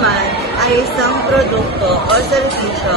naman ay isang produkto o serbisyo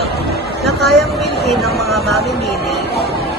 na kayang bilhin ng mga mamimili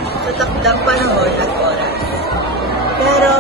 sa takdang panahon at oras. Pero,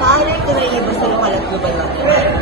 paano ito naiibos sa lokal at global na trend?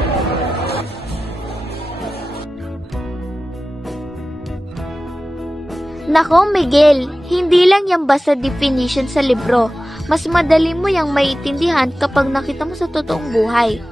Nako Miguel, hindi lang yan basta definition sa libro. Mas madali mo yang maiintindihan kapag nakita mo sa totoong buhay.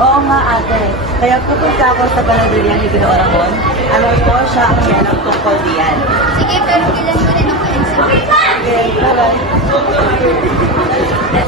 Oo nga ate, kaya pupunta ako sa panaderia ni Ginoong Ramon. Alam ko siya ang yan ang tungkol diyan. Sige, pero kailan mo rin ako Okay, bye-bye.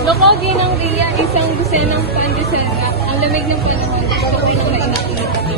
Lokogi ng Ria, isang dosenang pandesera. Ang lamig ng panahon, gusto ko nang nainakita ko.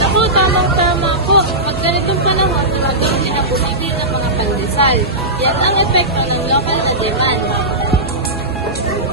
Ako, tamang-tama ko. Pag ganitong panahon, talagang pinabulibin ng mga pandesal. Yan ang epekto ng local na demand.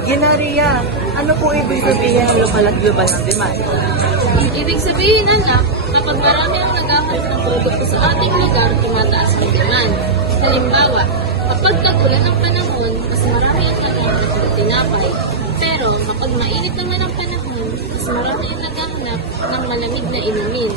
Ginaria, ano po ibig sabihin ng lokal at global ng demand? Ibig sabihin, anak, kapag marami ang naghahanap ng produkto sa ating lugar, tumataas ang demand. Halimbawa, kapag kagulan ng panahon, mas marami ang naghahanap ng tinapay. Pero kapag mainit naman ang panahon, mas marami ang naghahanap ng malamig na inumin.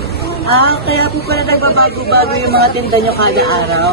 Kaya po pala nagbabago-bago yung mga tinda nyo kada araw.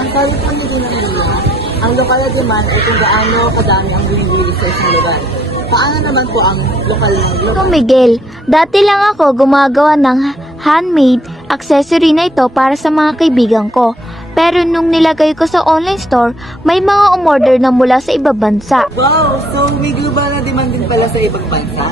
Ang kalit ang Ginaria, ang lokal na demand ay kung gaano kadami ang bumibili sa isang lugar. Paano naman po ang lokal na Ako global? Miguel, dati lang ako gumagawa ng handmade accessory na ito para sa mga kaibigan ko. Pero nung nilagay ko sa online store, may mga umorder na mula sa ibang bansa. Wow! So may global na demand din pala sa ibang bansa?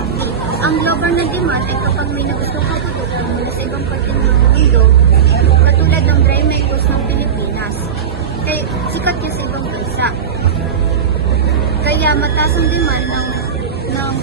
Ang global na demand ay kapag may nagustuhan ka produkto mula sa ibang parte ng mundo, katulad ng dry mangoes ng Pilipinas. Kaya sikat yun sa ibang bansa. Kaya mataas ang demand ng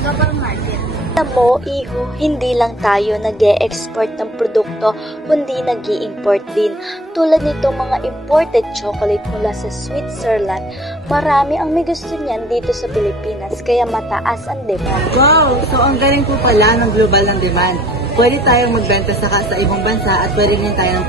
global market. Alam mo, Iho, hindi lang tayo nag-e-export ng produkto, kundi nag-i-import din. Tulad nito mga imported chocolate mula sa Switzerland. Marami ang may gusto niyan dito sa Pilipinas, kaya mataas ang demand. Wow! So ang galing po pala ng global ng demand. Pwede tayong magbenta sa ibang bansa at pwede rin tayong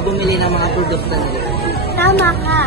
bumili ng mga produkto nila. Tama ka.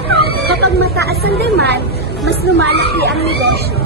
Kapag mataas ang demand, mas lumalaki ang negosyo.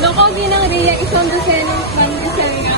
Lokogi ng Ria, isang dosenang pandesera.